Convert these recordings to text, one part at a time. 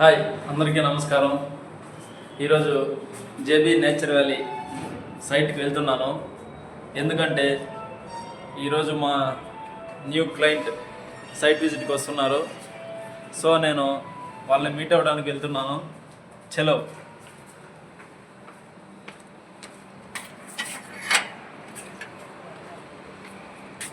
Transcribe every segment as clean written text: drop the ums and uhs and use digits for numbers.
Hi అందరికీ నమస్కారం. ఈరోజు జేబీ నేచర్ వ్యాలీ సైట్కి వెళ్తున్నాను. ఎందుకంటే ఈరోజు మా న్యూ క్లయింట్ సైట్ విజిట్కి వస్తున్నారు. సో నేను వాళ్ళని మీట్ అవ్వడానికి వెళ్తున్నాను. చలో.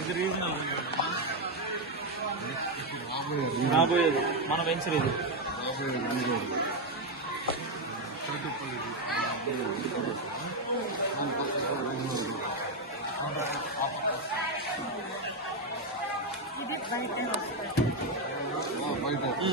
ఇది రీజనల్ రాబోయేది మన వెంచర్ ఇది.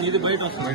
ఇది బయట వస్తుంది.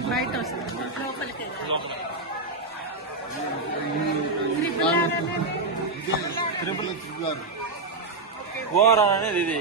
ఓఆర్ఆర్ అనేది ఇది.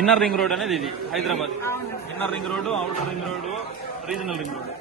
ఇన్నర్ రింగ్ రోడ్ అనేది ఇది Hyderabad. Inner ring road, outer ring road, regional ring road.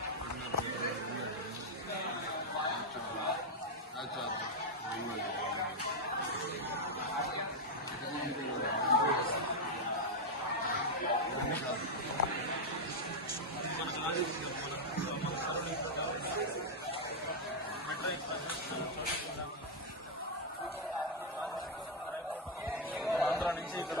Andhra నుంచి ఇక్కడ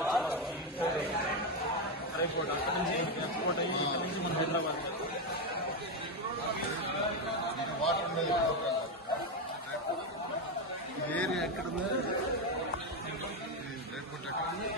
ఎయిర్పోర్ట్, అక్కడ నుంచి ఎక్స్పోర్ట్ అయ్యి ఇక్కడ నుంచి మన హైదరాబాద్.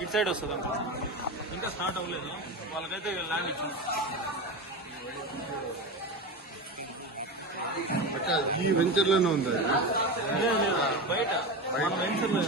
ఇటు సైడ్ వస్తుంది అంట. ఇంకా స్టార్ట్ అవ్వలేదు. వాళ్ళకైతే ల్యాండ్ ఇచ్చింది. ఈ వెంచర్ లోనే ఉంది. బయట మన వెంచర్ లో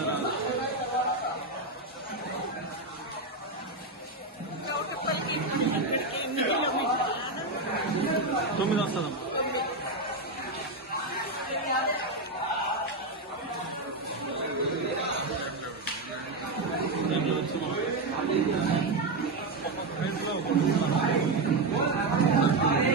9 వస్తుంది.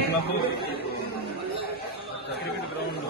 Club, cricket ground,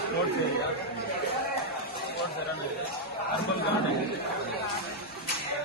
sports area, herbal garden,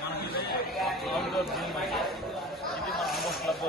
మనకి అవుట్డోర్ జిమ్. ఇది మన క్లబ్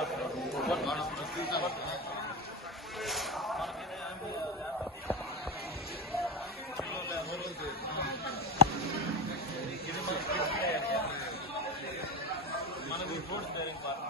మనది స్పోర్ట్స్ డైరింగ్ పార్క్.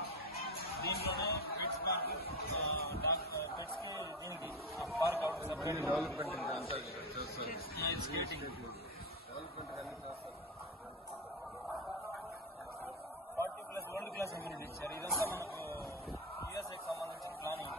దీంట్లోనే కిడ్స్ పార్క్, పెట్స్కి దీనికి park out separate development skating 40+ world class amenity ఇచ్చారు. ఇదంతా మనకు యూఎస్ఏకి సంబంధించిన ప్లానింగ్.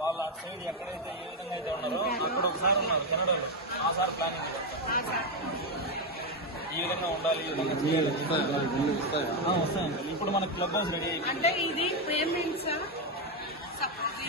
వాళ్ళు అటు సైడ్ ఎక్కడైతే ఏ విధంగా అయితే ఉన్నారో అక్కడ ఒకసారి ఉన్నారు కెనడాలో. ఆ సార్ ప్లానింగ్ ఈ విధంగా ఉండాలి, ఈ విధంగా చేయాలి. వస్తాయండి. ఇప్పుడు మనకు క్లబ్ హౌస్ రెడీ అయిపోయింది.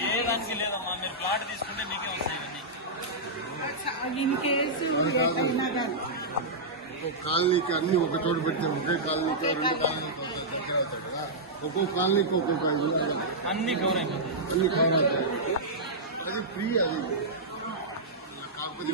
ఏ దానికి లేదమ్మా, మీరు ప్లాట్ తీసుకుంటే మీకే వస్తాయి ఇవన్నీ. కాలనీకి అన్ని ఒక చోట పెడితే ఒకే కాలనీకి 2 కాలనీకి దగ్గర అవుతాయి కదా. ఒక్కో కాలనీకి ఒక్కొక్క అన్ని కవర్ అయిపోతాయి. అన్ని కవర్ అవుతాయి. అది ఫ్రీ అది. కాకపోతే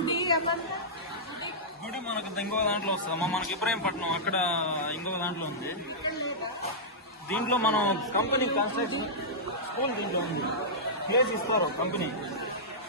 గుడి మనకు ఇంకొక దాంట్లో వస్తుందమ్మా. మనకి ఇబ్రాహీంపట్నం అక్కడ ఇంకొక దాంట్లో ఉంది. దీంట్లో మనం కంపెనీ కన్స్ట్రక్షన్ స్కూల్ దీంట్లో ఉంది. ప్లేస్ ఇస్తారు కంపెనీ.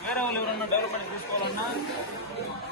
వేరే వాళ్ళు ఎవరన్నా డెవలప్మెంట్ తీసుకోవాలన్నా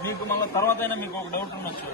మీకు మళ్ళీ తర్వాత అయినా మీకు ఒక డౌట్ ఉండొచ్చు.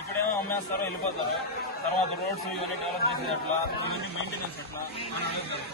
ఇక్కడేమో అమ్మేస్తారో వెళ్ళిపోతారు, తర్వాత రోడ్స్ ఇవన్నీ డెవలప్ చేసేది ఎట్లా, ఇవన్నీ మెయింటెనెన్స్ ఎట్లా అని అడుగుతారు.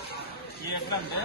ఈ ఎట్లా అంటే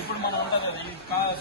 ఇప్పుడు మనం ఉంటుంది కదా, ఈ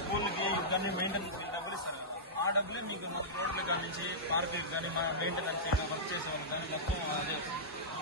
స్కూల్కి ఇవన్నీ మెయింటెనెన్స్ డబ్బులు ఇస్తారు. ఆ డబ్బులే మీకు మన రోడ్లకు కానీ పార్కులకు కానీ మన మెయింటెనెన్స్ చేయడం వర్క్ చేసేవాళ్ళు కానీ మొత్తం అదే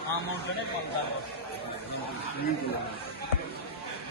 ఆ అమౌంట్లోనే వాళ్ళు దాని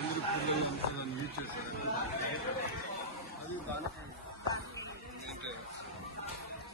అందరూ పిల్లలు అంతా దాన్ని యూజ్ చేస్తారు. అది దానికి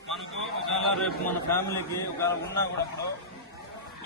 మనకు ఒకవేళ రేపు మన ఫ్యామిలీకి ఒకవేళ ఉన్నా కూడా అప్పుడు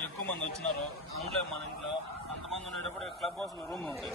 ఎక్కువ మంది వచ్చినారు ఉండలేము మన ఇంట్లో, అంతమంది ఉండేటప్పుడు క్లబ్ హౌస్లో రూమ్ ఉంటాయి.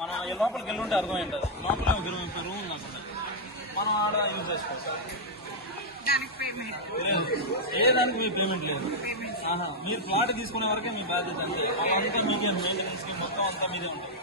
మనం ఈ లోపలికి వెళ్ళి ఉంటే అర్థమై ఉంటుంది. లోపలే ఒక 20 రూమ్ ఉంది అక్కడ, మనం ఆడ యూజ్ చేసుకోవచ్చు. లేదు, ఏ దానికి మీ పేమెంట్ లేదు. మీరు ఫ్లాట్ తీసుకునే వరకే మీ బాధ్యత అంతే. వాళ్ళంతా మీకే మెయింటెనెన్స్కి మొత్తం అంతా మీదే ఉంటుంది.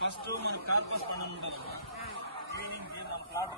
ఫస్ట్ మన కార్పస్ పండుగ ఉంటుందమ్మా. క్లీనింగ్కి మన ఫ్లాట్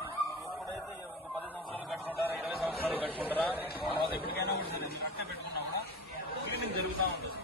ఎప్పుడైతే 10 సంవత్సరాలు కట్టుకుంటారా, 20 సంవత్సరాలు కట్టుకుంటారా, తర్వాత ఎప్పటికైనా కూడా సరే ఇది కట్టే పెట్టుకున్నా కూడా క్లీనింగ్ జరుగుతూ ఉంటుంది.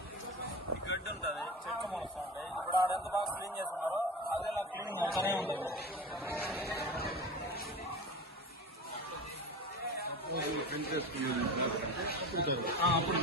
ఈ గడ్డి ఉంటుంది, చెట్లు మొలుస్తూ ఉంటాయి. ఇప్పుడు ఆడ ఎంత బాగా క్లీన్ చేస్తున్నారో అదేలా క్లీనింగ్ అవుతానే ఉంటుంది. అప్పుడు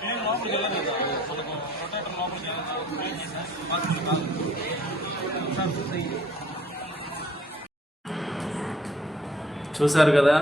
క్లీన్ లోపలికి వెళ్ళదు కదా, మనకు రొటేటర్ లోపలికి క్లీన్ చేసాం. చూసారు కదా,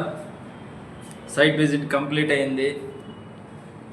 సైట్ విజిట్ కంప్లీట్ అయింది.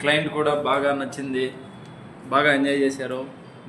క్లయింట్ కూడా బాగా నచ్చింది, బాగా ఎంజాయ్ చేశారు.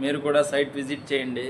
మీరు కూడా సైట్ విజిట్ చేయండి.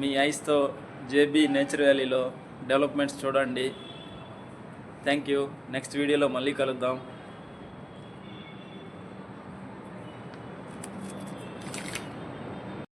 మీ ఐస్తో జేబీ నేచర్ వ్యాలీలో డెవలప్మెంట్స్ చూడండి. Thank you. నెక్స్ట్ వీడియోలో మళ్ళీ కలుద్దాం.